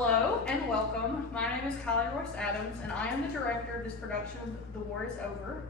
Hello and welcome. My name is Kylie Royce-Adams and I am the director of this production of The War Is Over.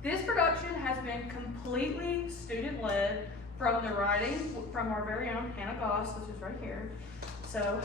This production has been completely student-led from the writing from our very own Hana Goss, which is right here. So,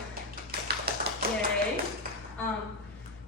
yay.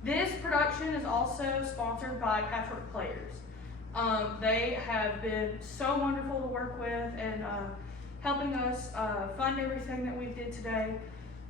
This production is also sponsored by Patchwork Players. They have been so wonderful to work with and helping us fund everything that we did today.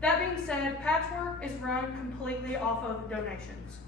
That being said, Patchwork is run completely off of donations.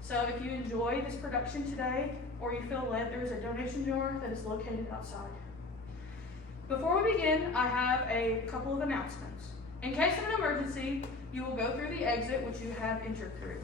So if you enjoy this production today or you feel led, there is a donation jar that is located outside. Before we begin, I have a couple of announcements. In case of an emergency, you will go through the exit which you have entered through.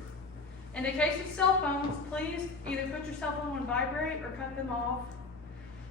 In the case of cell phones, please either put your cell phone on vibrate or cut them off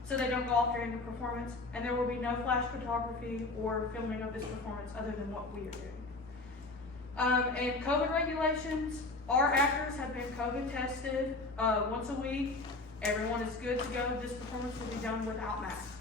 so they don't go off during the performance, and there will be no flash photography or filming of this performance other than what we are doing. And COVID regulations, our actors have been COVID tested once a week. Everyone is good to go. This performance will be done without masks.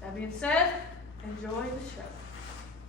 That being said, enjoy the show.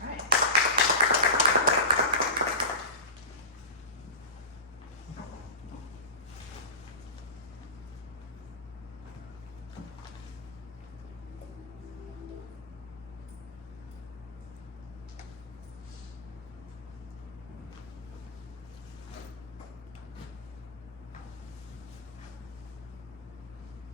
All right.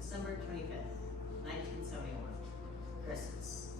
December 25th, 1971, Christmas.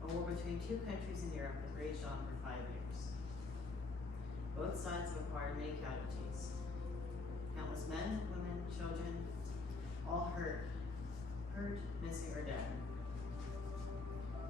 A war between two countries in Europe has raged on for 5 years. Both sides have acquired many casualties. Countless men, women, children, all hurt, missing, or dead.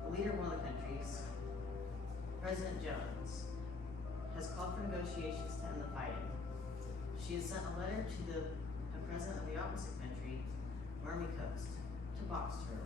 The leader of one of the countries, President Jones, has called for negotiations to end the fighting. She has sent a letter to the president of the opposite country, Army Coast, to box her,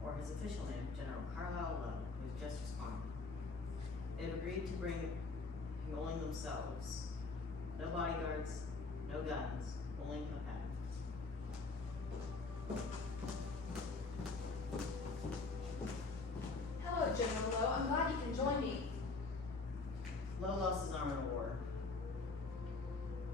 or his official name, General Lowe, who has just responded. They have agreed to bring only themselves. No bodyguards, no guns, only a pad. Hello, General Lowe. I'm glad you can join me. Lowe lost his arm in a war.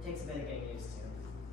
Takes a bit of getting used to.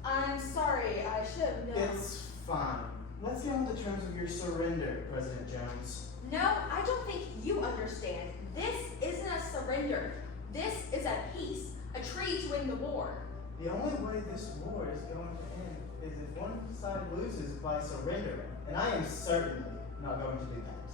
I'm sorry. I should have known. It's fine. Let's get on to terms of your surrender, President Jones. No, I don't think you understand. This isn't a surrender. This is a peace, a treaty to win the war. The only way this war is going to end is if one side loses by surrendering, and I am certainly not going to do that.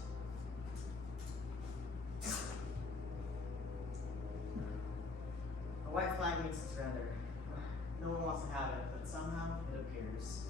A white flag means surrender. No one wants to have it, but somehow it appears.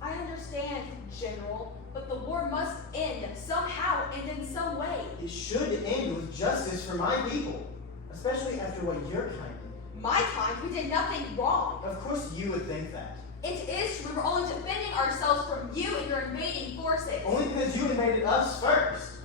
I understand, General, but the war must end somehow and in some way. It should end with justice for my people, especially after what your kind did. My kind, we did nothing wrong. Of course you would think that. It is true. We were only defending ourselves from you and your invading forces. Only because you invaded us first.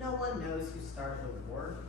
No one knows who started the war.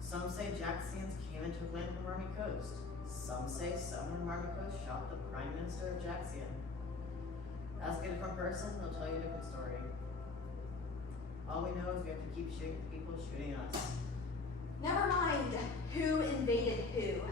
Some say Jaxians came into land from Army Coast. Some say someone from Army Coast shot the Prime Minister of Jaxian. Ask a different person, they'll tell you a different story. All we know is we have to keep shooting people shooting us. Never mind who invaded who.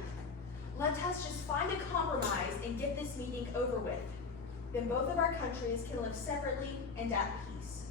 Let us just find a compromise and get this meeting over with. Then both of our countries can live separately and at peace.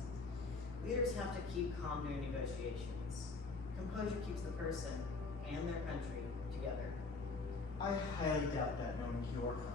Leaders have to keep calm during negotiations. Composure keeps the person and their country together. I highly doubt that, knowing your kind.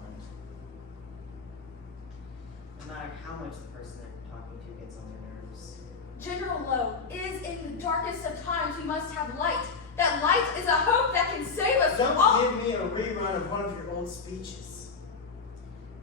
No matter how much the person they're talking to gets on their nerves. General Lowe, it is in the darkest of times we must have light. That light is a hope that can save us Don't all. give me a rerun of one of your old speeches.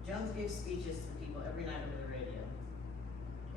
Jones gave speeches to people every night over the radio.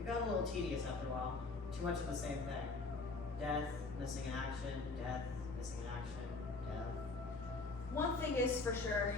It got a little tedious after a while. Too much of the same thing. Death, missing in action, death, missing in action, death. One thing is for sure,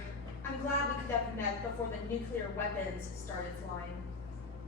I'm glad we could have met before the nuclear weapons started flying.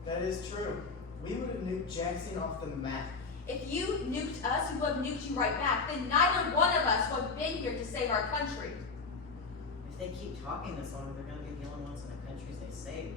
That is true. we would have nuked Jackson off the map. If you nuked us, we would have nuked you right back. Then neither one of us would have been here to save our country. If they keep talking this long, they're gonna be the only ones in the countries they saved.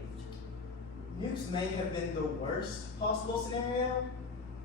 Nukes may have been the worst possible scenario,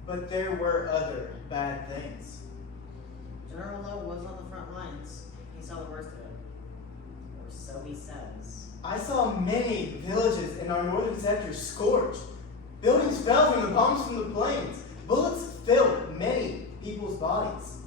but there were other bad things. General Lowe was on the front lines. He saw the worst of it. Or so he says. I saw many villages in our northern sector scorched. Buildings fell from the bombs from the planes. Bullets filled many people's bodies.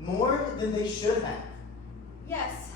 More than they should have. Yes,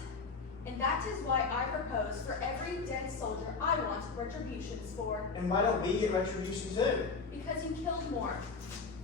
and that is why I propose for every dead soldier I want retributions for. And why don't we get retribution too? Because you killed more.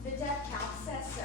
The death count says so.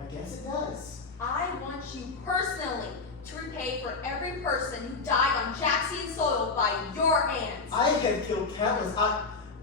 I guess it does. I want you personally to repay for every person who died on Jackson soil by your hands. I have killed countless.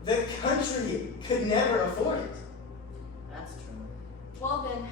The country could never afford it. That's true. Well then,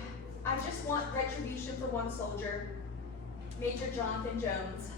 I just want retribution for one soldier, Major Jonathan Jones.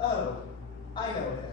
Oh, I know him.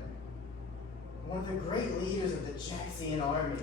One of the great leaders of the Jackson army.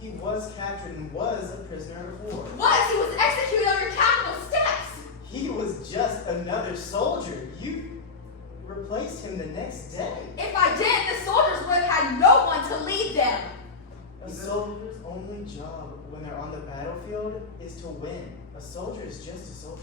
He was captured and was a prisoner of war. Was he was executed on your Capitol steps? He was just another soldier. You replaced him the next day. If I did, the soldiers would have had no one to lead them. A soldier's only job when they're on the battlefield is to win. A soldier is just a soldier.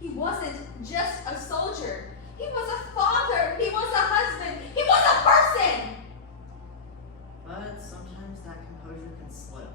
He wasn't just a soldier. He was a father. He was a husband. He was a person. But sometimes that composure can slip.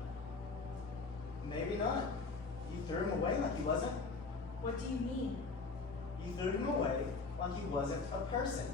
Maybe not. You threw him away like he wasn't. What do you mean? You threw him away like he wasn't a person.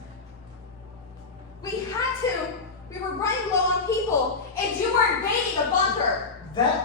We had to. We were running low on people, and you were invading a bunker.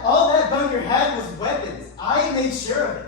All that bunker had was weapons. I made sure of it.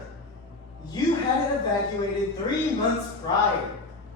You had it evacuated 3 months prior.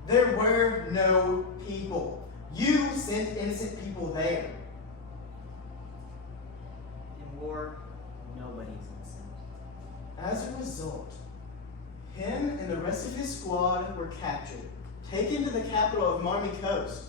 There were no people. You sent innocent people there. In war, nobody's innocent. As a result, him and the rest of his squad were captured, taken to the capital of Marmy Coast,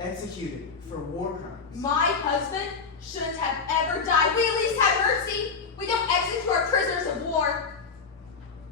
executed for war crimes. My husband shouldn't have ever died. We at least have mercy. We don't execute our prisoners of war.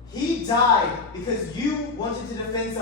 He died because you wanted to defend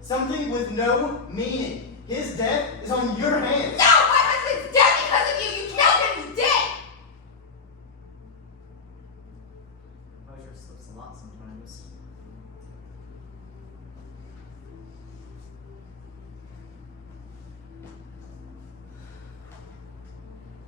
something with no meaning. His death is on your hands. No, my husband's dead because of you. You killed him. He's dead. Composure slips a lot sometimes.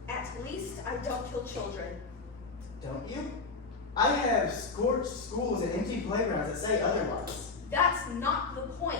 At least I don't kill children. Don't you? I have scorched schools and empty playgrounds that say otherwise. That's not the point.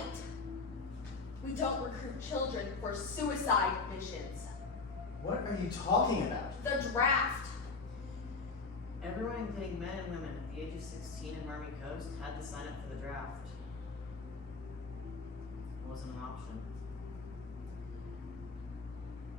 We don't recruit children for suicide missions. What are you talking about? The draft. Everyone, including men and women at the age of 16 in Marmy Coast, had to sign up for the draft. It wasn't an option.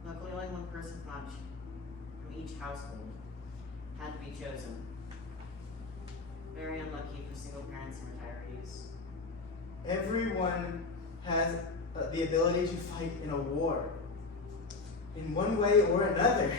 Luckily, only one person from each household had to be chosen. Very unlucky for single parents and retirees. Everyone has the ability to fight in a war. In one way or another.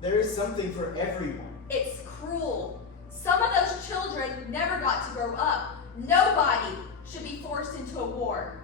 There is something for everyone. It's cruel. Some of those children never got to grow up. Nobody should be forced into a war.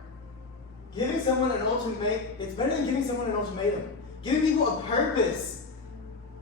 Giving someone an ultimatum, it's better than giving someone an ultimatum. Giving people a purpose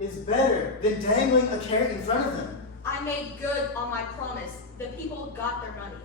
is better than dangling a carrot in front of them. I made good on my promise. The people got their money.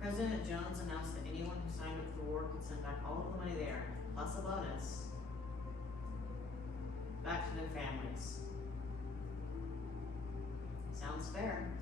President Jones announced that anyone who signed up for war could send back all of the money they earned, plus a bonus, back to their families. Sounds fair,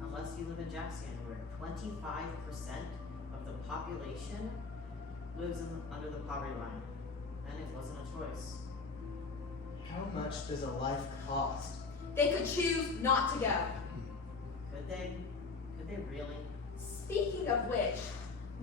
unless you live in Jackson, where 25% of the population lives under the poverty line. Then it wasn't a choice. How much does a life cost? They could choose not to go. Could they? Could they really? Speaking of which,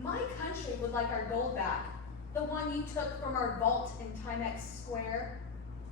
my country would like our gold back. The one you took from our vault in Timex Square.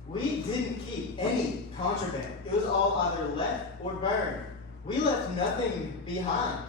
We didn't keep any contraband. It was all either left or burned. We left nothing behind.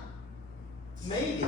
Maybe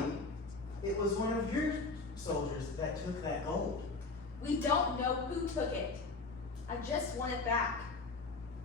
it was one of your soldiers that took that gold. We don't know who took it. I just want it back.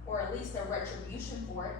Or at least a retribution for it.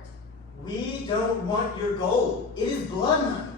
We don't want your gold. It is blood money.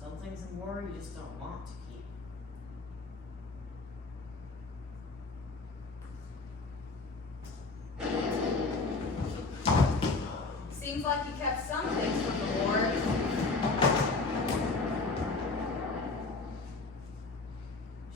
Some things in war you just don't want to keep. Seems like you kept some things from the war.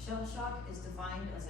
Shell shock is defined as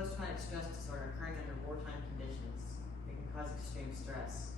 post-traumatic stress disorder occurring under wartime conditions. It can cause extreme stress.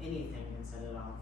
Anything can set it off.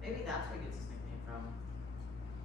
Maybe that's where he gets his nickname from.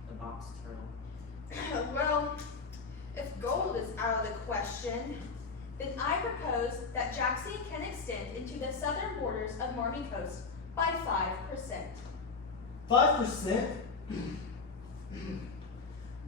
The box turtle. Well, if gold is out of the question, then I propose that Jackson can extend into the southern borders of Marmy Coast by 5%. 5%?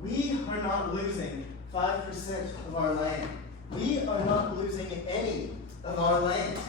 We are not losing 5% of our land. We are not losing any of our land.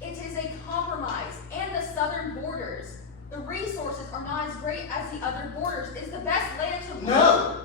It is a compromise, and the southern borders. The resources are not as great as the other borders. It's the best land to live. No!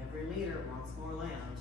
Every leader wants more land.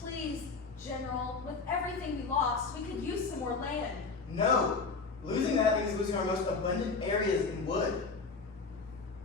Please, General, with everything we lost, we could use some more land. No! Losing that means losing our most abundant areas in wood.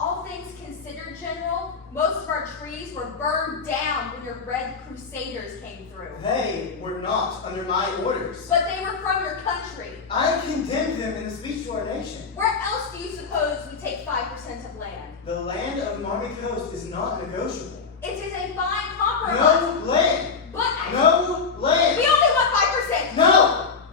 All things considered, General, most of our trees were burned down when your Red Crusaders came through. They were not under my orders. But they were from your country. I condemned them in the speech to our nation. Where else do you suppose we take 5% of land? The land of Marmy Coast is not negotiable. It is a fine compromise. No land! But No land! we only want 5%. No!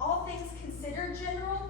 All things considered, General,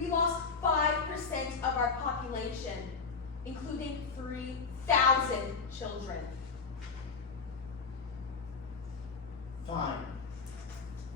we lost 5% of our population, including 3,000 children. Fine.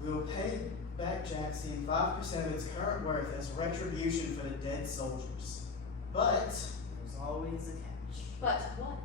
We will pay back Jackson 5% of its current worth as retribution for the dead soldiers. But There's always a catch. But what?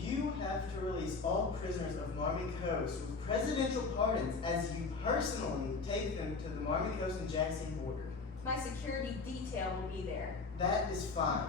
you have to release all prisoners of Marmy Coast with presidential pardons as you personally take them to the Marmy Coast and Jackson border. My security detail will be there. That is fine,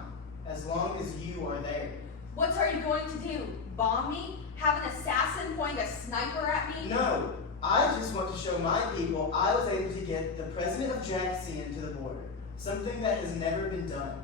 as long as you are there. What are you going to do? Bomb me? Have an assassin pointing a sniper at me? No, I just want to show my people I was able to get the president of Jackson to the border. Something that has never been done.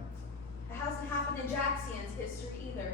It hasn't happened in Jackson's history either.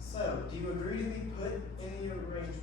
So, do you agree to be put in the arrangement?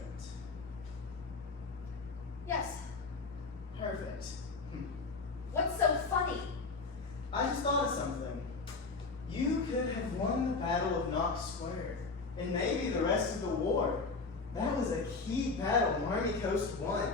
Yes. Perfect. What's so funny? I just thought of something. You could have won the Battle of Knox Square, and maybe the rest of the war. That was a key battle Marmy Coast won.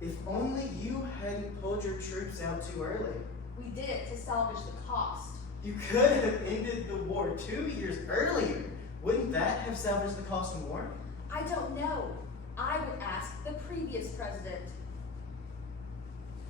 If only you hadn't pulled your troops out too early. We did it to salvage the cost. You could have ended the war 2 years earlier. Wouldn't that have salvaged the cost more? I don't know. I would ask the previous president.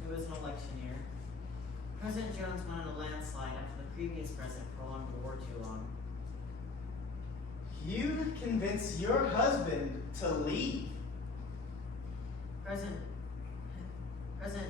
It was an election year. President Jones won in a landslide after the previous president prolonged the war too long. You convinced your husband to leave. President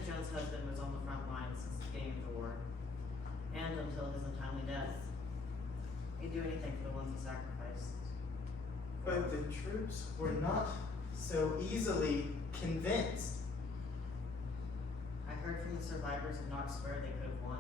Jones' husband was on the front lines since the beginning of the war, and until his untimely death. He'd do anything for the ones he sacrificed. But the troops were not so easily convinced. I heard from the survivors of Knox Square they could have won.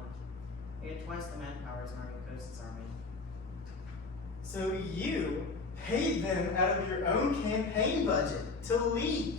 They had twice the manpower as Marmy Coast's army. So you paid them out of your own campaign budget to leave.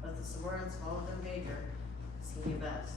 But the subordinates followed their major, as he knew best.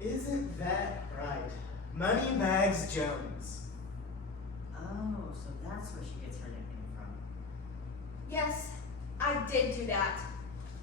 Isn't that right? Moneybags Jones. Oh, so that's where she gets her nickname from. Yes, I did do that.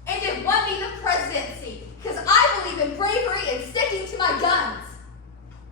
And it won me the presidency, because I believe in bravery and sticking to my guns.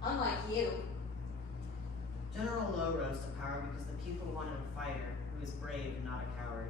Unlike you. General Lowe rose to power because the people wanted a fighter who was brave and not a coward.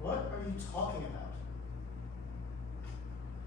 What are you talking about?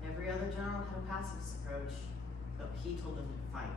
Every other general had a pacifist approach, but he told them to fight.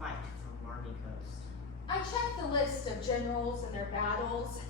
Fight for Marmy Coast. I checked the list of generals and their battles,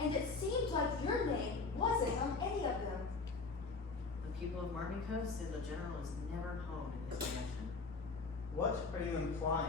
and it seemed like your name wasn't on any of them. The people of Marmy Coast say the general is never home in his mansion. What are you implying?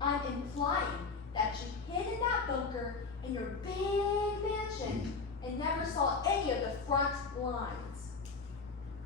I'm implying that you hid in that bunker in your big mansion and never saw any of the front lines.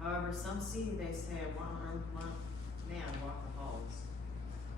However, some see they say a one-armed man walked the halls.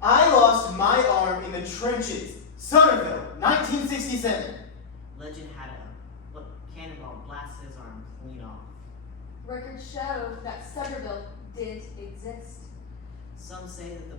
I lost my arm in the trenches. Summerville, 1967. Legend had a cannonball blasted his arm clean off. Records show that Sutterville didn't exist. Some say that the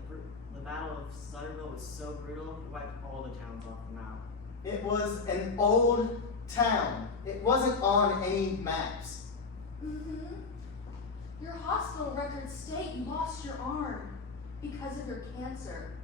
Battle of Sutterville was so brutal it wiped all the towns off the map. It was an old town. It wasn't on any maps. Mm-hmm. Your hospital records state you lost your arm because of your cancer.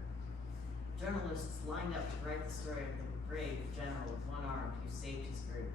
Journalists lined up to write the story of the brave general with one arm who saved his group.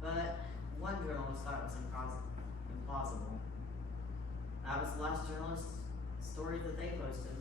But one journalist thought it was implausible. That was the last journalist story that they posted.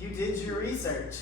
You did your research.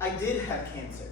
I did have cancer.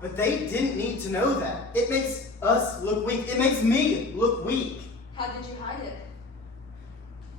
But they didn't need to know that. It makes us look weak. It makes me look weak. How did you hide it?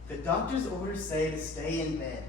The doctor's orders say to stay in bed,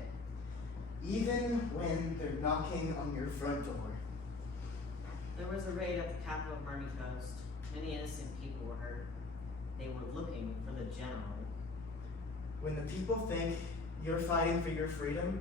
even when they're knocking on your front door. There was a raid at the capital of Marmy Coast. Many innocent people were hurt. They were looking for the general. When the people think you're fighting for your freedom,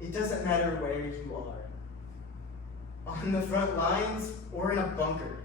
it doesn't matter where you are. On the front lines or in a bunker.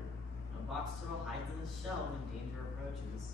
A box turtle hides in his shell when danger approaches.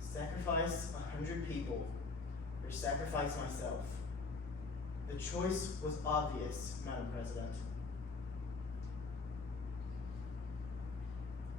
Sacrifice 100 people or sacrifice myself. The choice was obvious, Madam President.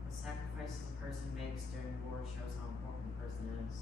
The sacrifices a person makes during war shows how important a person is.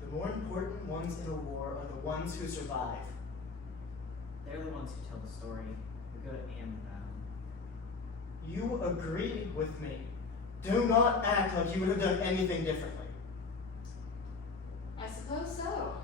The more important ones in a war are the ones who survive. They're the ones who tell the story, the good and the bad. You agree with me. Do not act like you would have done anything differently. I suppose so.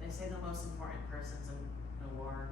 They say the most important persons in a war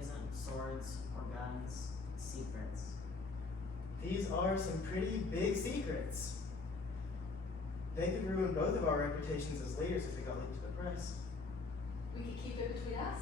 isn't swords or guns, it's secrets. These are some pretty big secrets. They could ruin both of our reputations as leaders if they got leaked to the press. We could keep it between us.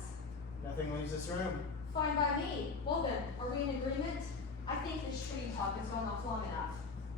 Nothing leaves this room. Fine by me. Well then, are we in agreement? I think this treaty talk has gone off long enough.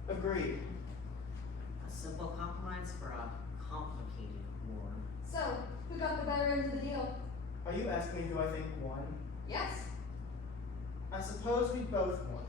Agreed. A simple compromise for a complicated war. So, who got the better end of the deal? Are you asking me who I think won? Yes. I suppose we both won.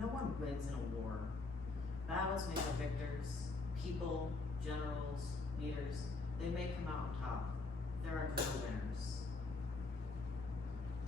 No one wins in a war. Battles make the victors, people, generals, leaders, they may come out on top. There are no winners.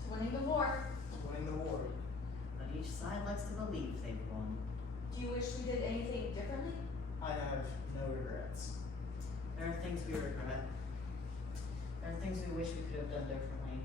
To winning the war. Winning the war. But each side likes to believe they've won. Do you wish we did anything differently? I have no regrets. There are things we regret. There are things we wish we could have done differently.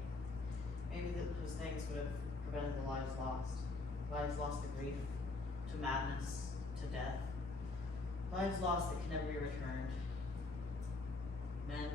Maybe those things would have prevented the lives lost. Lives lost to grief, to madness, to death. Lives lost that can never be returned. Men,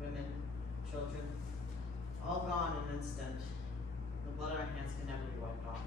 women, children, all gone in an instant. The blood on our hands can never be wiped off.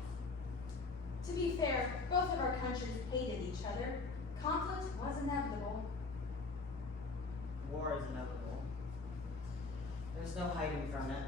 To be fair, both of our countries hated each other. Conflict was inevitable. War is inevitable. There's no hiding from it.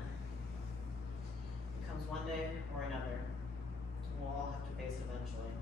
It comes one day or another. We'll all have to face it eventually.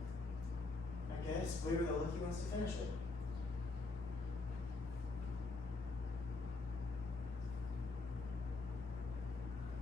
I guess we were the lucky ones to finish it.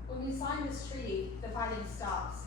When we sign this treaty, the fighting stops.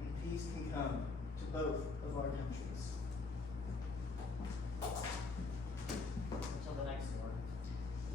And peace can come to both of our countries. Until the next war.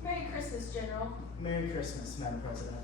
Merry Christmas, General. Merry Christmas, Madam President.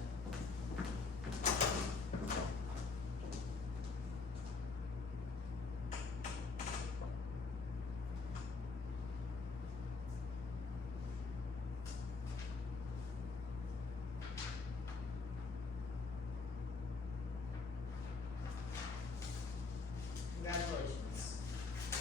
Congratulations.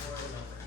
War is over.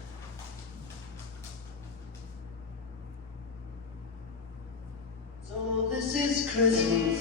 Christmas.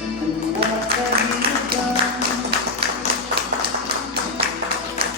And what have you done?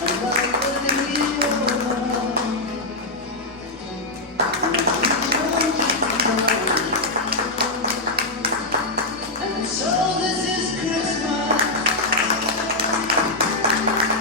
Another year alone. And so this is Christmas.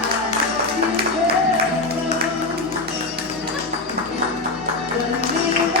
I hope you welcome the near and the dear one. You're always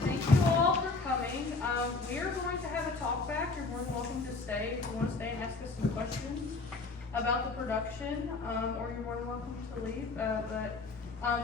Thank you all for coming. We are going to have a talk back. You're more than welcome to stay if you want to stay and ask us some questions about the production, or you're more than welcome to leave. But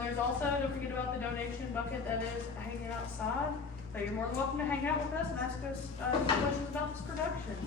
there's also, don't forget about the donation bucket that is hanging outside. So you're more than welcome to hang out with us and ask us some questions about this production.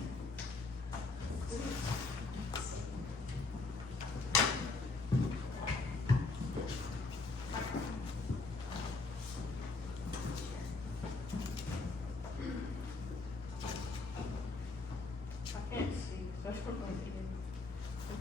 I can't see, so I don't know if you can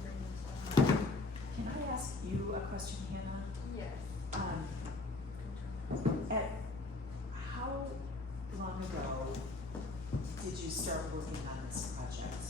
bring this up. Can I ask you a question, Hannah? Yes. At how long ago did you start working on this project?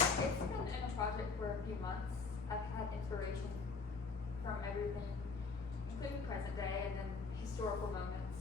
It's been in a project for a few months. I've had inspiration from everything, including present day and then historical moments.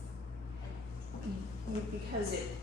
Because it,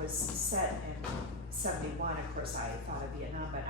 was set in 71, of course, I thought of Vietnam, but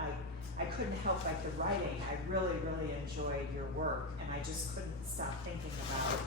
I couldn't help like the writing. I really, really enjoyed your work, and I just couldn't stop thinking about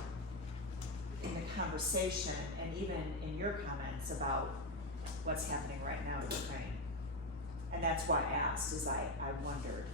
in the conversation and even in your comments about what's happening right now in Ukraine. And that's why I asked, is I wondered.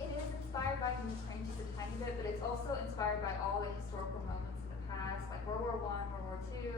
It is inspired by Ukraine just a tiny bit, but it's also inspired by all the historical moments in the past, like World War I, World War II,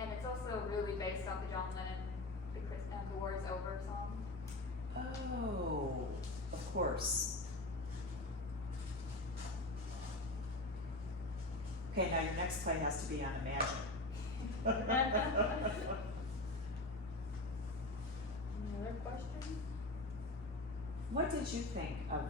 and it's also really based off the John Lennon, The War is Over song. Oh, of course. Okay, now your next play has to be on Imagine. Any other questions? What did you think of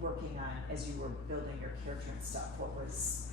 working on as you were building your character and stuff? What was?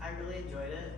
I really enjoyed it.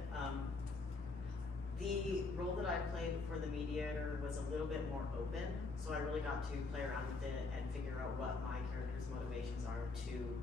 The role that I played for the mediator was a little bit more open, so I really got to play around with it and figure out what my character's motivations are to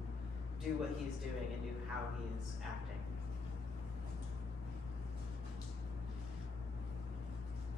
do what he's doing and do how he is acting.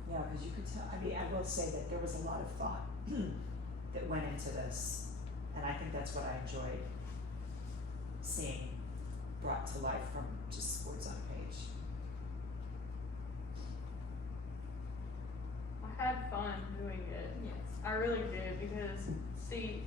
Yeah, because you could tell. I mean, I will say that there was a lot of thought that went into this, and I think that's what I enjoyed seeing brought to life from just words on a page. I had fun doing it. Yes. I really did because, see,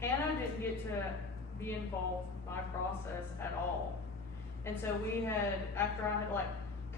Hana didn't get to be involved in my process at all. And so we had, after I had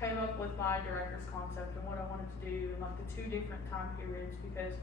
came up with my director's concept and what I wanted to do and the two different time periods, because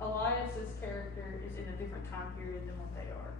Elias's character is in a different time period than what they are.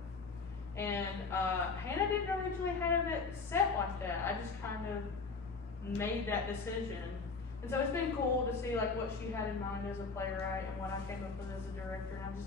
And Hana didn't originally have it set like that. I just kind of made that decision. And so it's been cool to see what she had in mind as a playwright and what I came up with as a director. And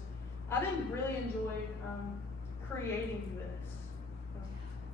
I've been really enjoyed creating this.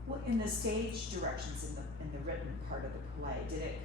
Well, in the stage directions in the written part of the play, did it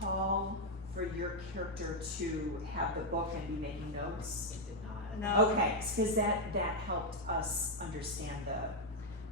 call for your character to have the book and be making notes? It did not. No. Okay, because that helped us understand the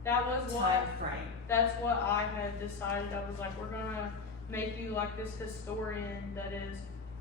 That was time frame. That's what I had decided. I was like, we're gonna make you this historian that is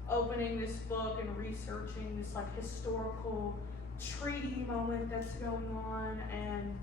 opening this book and researching this historical treaty moment that's going on, and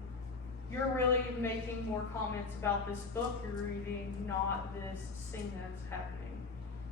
you're really making more comments about this book you're reading, not this scene that's happening.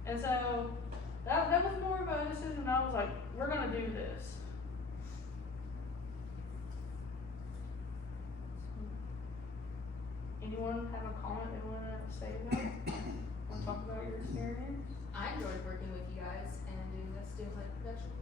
And so that was more of a decision. I was like, we're gonna do this. Anyone have a comment they want to say about it? Want to talk about your experience? I enjoyed working with you guys and doing this student-led production.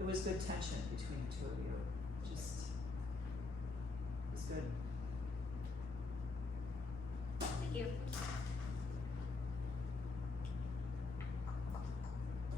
It was good tension between the two of you. Just, it was good. Thank you.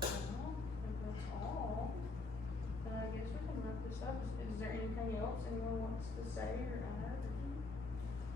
Well, if that's all, then I guess we can wrap this up. Is there anything else anyone wants to say or add?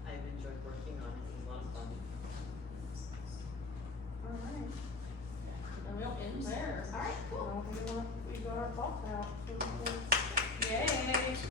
I've enjoyed working on it, it was a lot of fun.